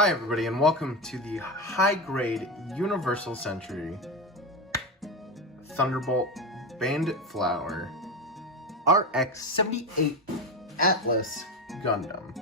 Hi everybody and welcome to the high-grade Universal Century Thunderbolt Bandit Flower RX-78 Atlas Gundam.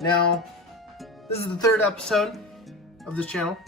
Now, this is the third episode of this channel.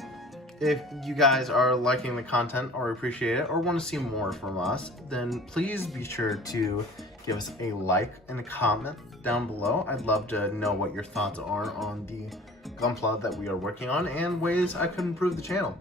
If you guys are liking the content or appreciate it or want to see more from us, then please be sure to give us a like and a comment down below. I'd love to know what your thoughts are on the gunpla that we are working on and ways I could improve the channel.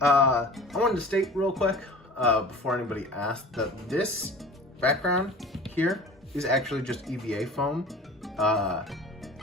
I wanted to state real quick before anybody asked that this background here is actually just EVA foam.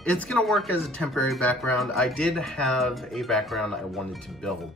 It's gonna work as a temporary background. I did have a background I wanted to build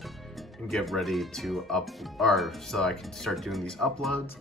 and get ready to so I could start doing these uploads,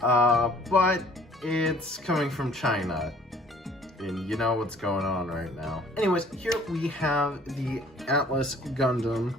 but it's coming from China. And you know what's going on right now. Anyways, here we have the Atlas Gundam.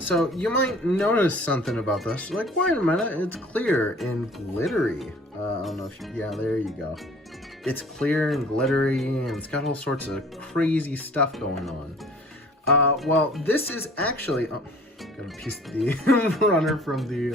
So you might notice something about this. Like, wait a minute, it's clear and glittery. I don't know if yeah, there you go. It's clear and glittery, and it's got all sorts of crazy stuff going on. Well, this is actually, got a piece of the runner from the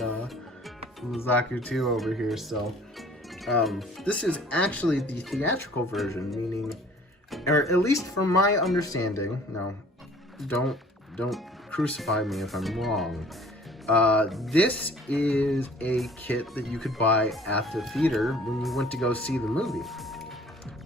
Zaku 2 over here, so. This is actually the theatrical version, meaning, or at least from my understanding, no, don't crucify me if I'm wrong, this is a kit that you could buy at the theater when you went to go see the movie.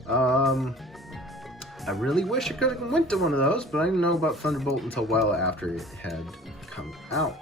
I really wish I could have went to one of those, but I didn't know about Thunderbolt until well after it had come out.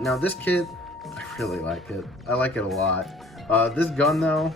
Now this kit, I really like it. I like it a lot. This gun though,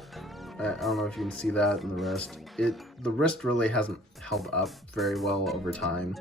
I don't know if you can see that in the wrist. The wrist really hasn't held up very well over time.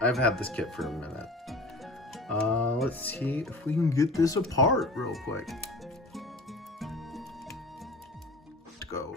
I've had this kit for a minute. Let's see if we can get this apart real quick. Let's go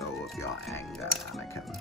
of your anger, Anakin.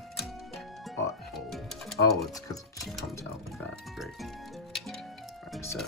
Butthole. Oh, it's because it just comes out like that. Great. Alright, so.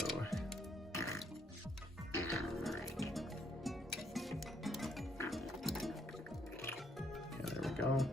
Go.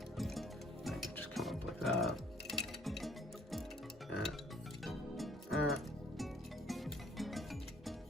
I can just come up like that.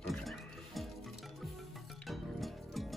Okay.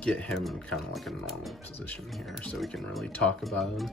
Get him in kind of like a normal position here so we can really talk about him.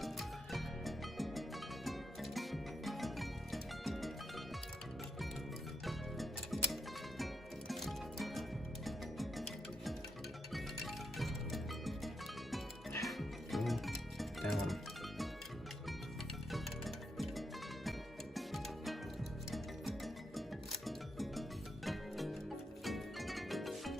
Down.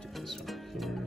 Get this over here.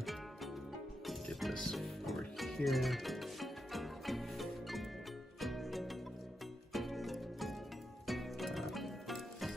Get this over here.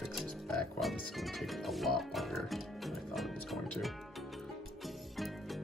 Fix this back. Wow, this is going to take a lot longer than I thought it was going to.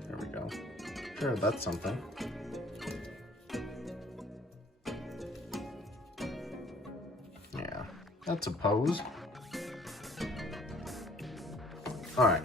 There we go. Sure, that's something. That's a pose. Alright,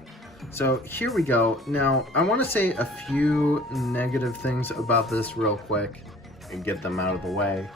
so here we go. Now, I want to say a few negative things about this real quick and get them out of the way.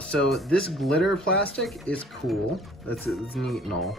So this glitter plastic is cool. It's neat and all.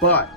But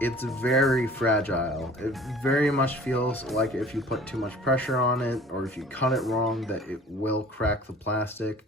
it's very fragile. It very much feels like if you put too much pressure on it or if you cut it wrong that it will crack the plastic.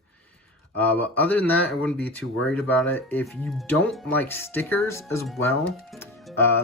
But other than that, I wouldn't be too worried about it. If you don't like stickers as well,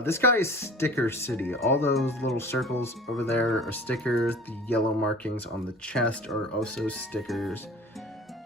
this guy is Sticker City. All those little circles over there are stickers. The yellow markings on the chest are also stickers.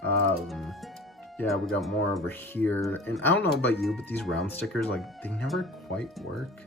Yeah, we got more over here. And I don't know about you, but these round stickers, like, they never quite work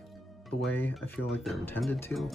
the way I feel like they're intended to.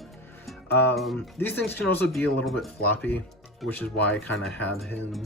These things can also be a little bit floppy, which is why I kind of had him,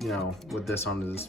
you know, with this on his,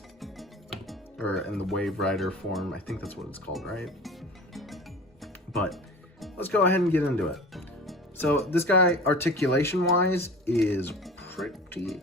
or in the Wave Rider form. I think that's what it's called, right? But let's go ahead and get into it. So this guy, articulation-wise, is pretty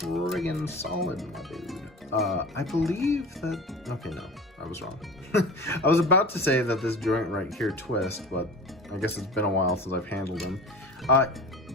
friggin' solid, my dude. I believe that, okay, no, I was wrong. I was about to say that this joint right here twists, but I guess it's been a while since I've handled him.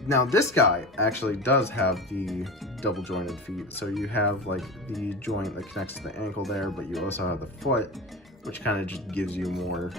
Now this guy actually does have the double jointed feet. So you have like the joint that connects to the ankle there, but you also have the foot, which kind of just gives you more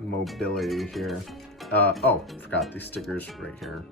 mobility here. Oh, forgot these stickers right here.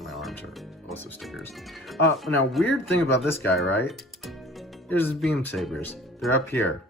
My arms are also stickers. Now weird thing about this guy, right? Here's his beam sabers. They're up here.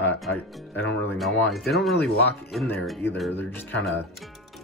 I don't really know why. They don't really lock in there either. They're just kind of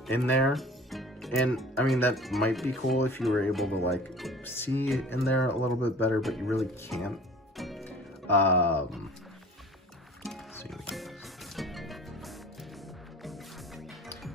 in there. And I mean, that might be cool if you were able to like see in there a little bit better, but you really can't.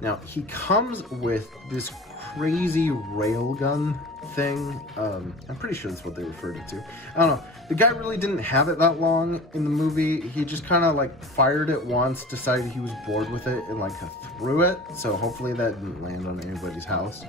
Now he comes with this crazy railgun thing. I'm pretty sure that's what they referred it to. I don't know. The guy really didn't have it that long in the movie. He just kind of like fired it once, decided he was bored with it, and like threw it. So hopefully that didn't land on anybody's house.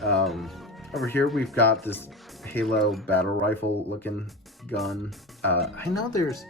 Over here we've got this Halo battle rifle looking gun. I know there's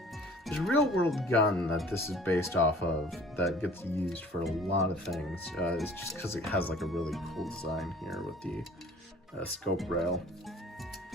a real world gun that this is based off of that gets used for a lot of things. It's just because it has like a really cool design here with the scope rail.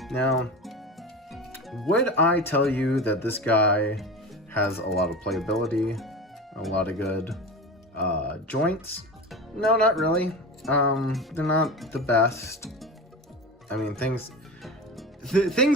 Now, would I tell you that this guy has a lot of playability, a lot of good joints? No, not really. They're not the best. I mean, things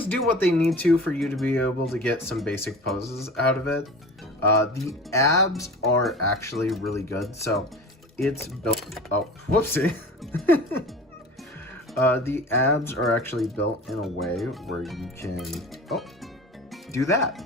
do what they need to for you to be able to get some basic poses out of it. The abs are actually really good, so it's built... Oh, whoopsie. The abs are actually built in a way where you can do that.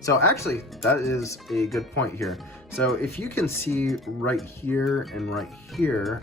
So actually, that is a good point here. So if you can see right here and right here,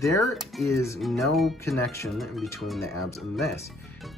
there is no connection in between the abs and this.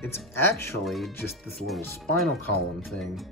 It's actually just this little spinal column thing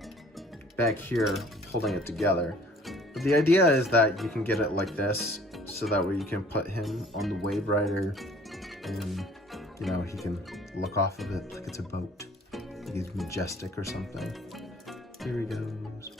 back here holding it together. But the idea is that you can get it like this, so that way you can put him on the wave rider and, you know, he can look off of it like it's a boat. Like he's majestic or something. Here he goes.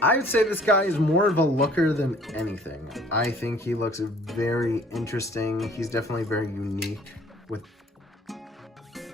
I would say this guy is more of a looker than anything. I think he looks very interesting. He's definitely very unique with...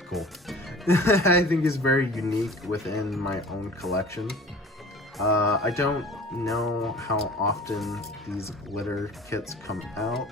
Cool. I think he's very unique within my own collection. I don't know how often these glitter kits come out.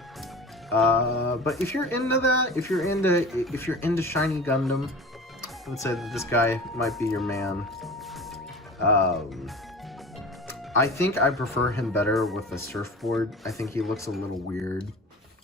But if you're into that, if you're into shiny Gundam, I would say that this guy might be your man. I think I prefer him better with a surfboard. I think he looks a little weird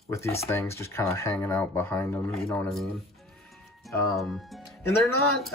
with these things just kind of hanging out behind him, you know what I mean? And they're not,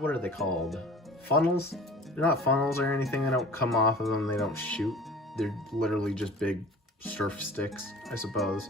what are they called? Funnels? They're not funnels or anything. They don't come off of them. They don't shoot. They're literally just big surf sticks, I suppose.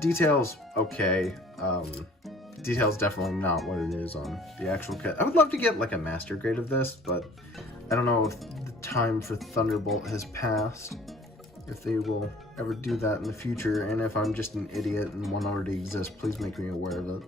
Details, okay. Details definitely not what it is on the actual kit. I would love to get like a master grade of this, but I don't know if the time for Thunderbolt has passed, if they will ever do that in the future, and if I'm just an idiot and one already exists, please make me aware of it.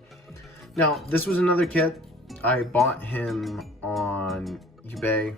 Now, this was another kit. I bought him on eBay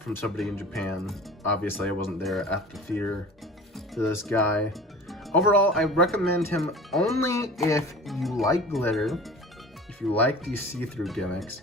from somebody in Japan. Obviously, I wasn't there at the theater for this guy. Overall, I recommend him only if you like glitter, if you like these see-through gimmicks,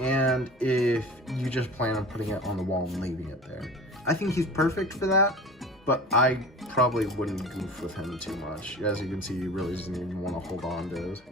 and if you just plan on putting it on the wall and leaving it there. I think he's perfect for that, but I probably wouldn't goof with him too much. As you can see, he really doesn't even want to hold on to his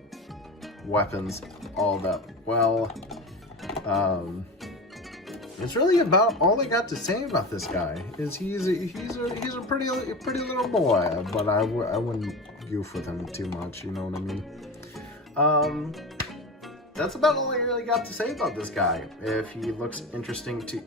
weapons all that well. It's really about all I got to say about this guy. Is he's a pretty little boy, but I wouldn't goof with him too much. You know what I mean? That's about all I really got to say about this guy. If he looks interesting to...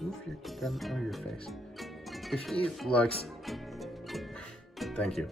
Move your gun out of your face. If he looks... Thank you.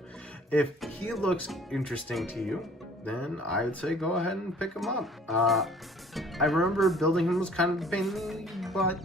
If he looks interesting to you, then I would say go ahead and pick him up. I remember building him was kind of a pain in the butt.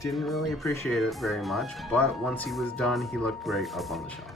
Didn't really appreciate it very much, but once he was done, he looked great up on the shelf.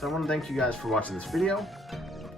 So I want to thank you guys for watching this video.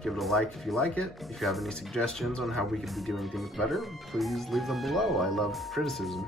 Give it a like if you like it. If you have any suggestions on how we could be doing things better, please leave them below. I love criticism.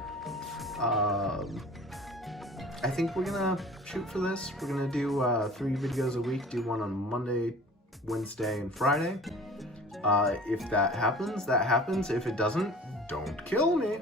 I think we're gonna shoot for this. We're gonna do 3 videos a week, do one on Monday, Wednesday, and Friday. If that happens, that happens. If it doesn't, don't kill me.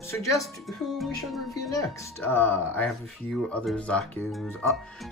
Suggest who we should review next. I have a few other Zaku's.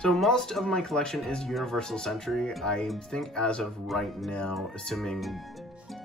So most of my collection is Universal Century. I think as of right now, assuming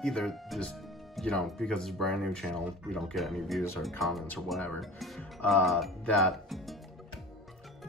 either this, you know, because it's a brand new channel, we don't get any views or comments or whatever, that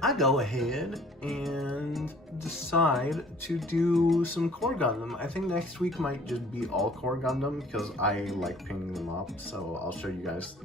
I go ahead and decide to do some Core Gundam. I think next week might just be all Core Gundam because I like painting them up. So I'll show you guys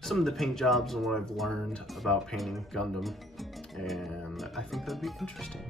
some of the paint jobs and what I've learned about painting Gundam. And I think that'd be interesting.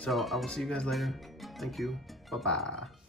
So I will see you guys later. Thank you. Bye-bye.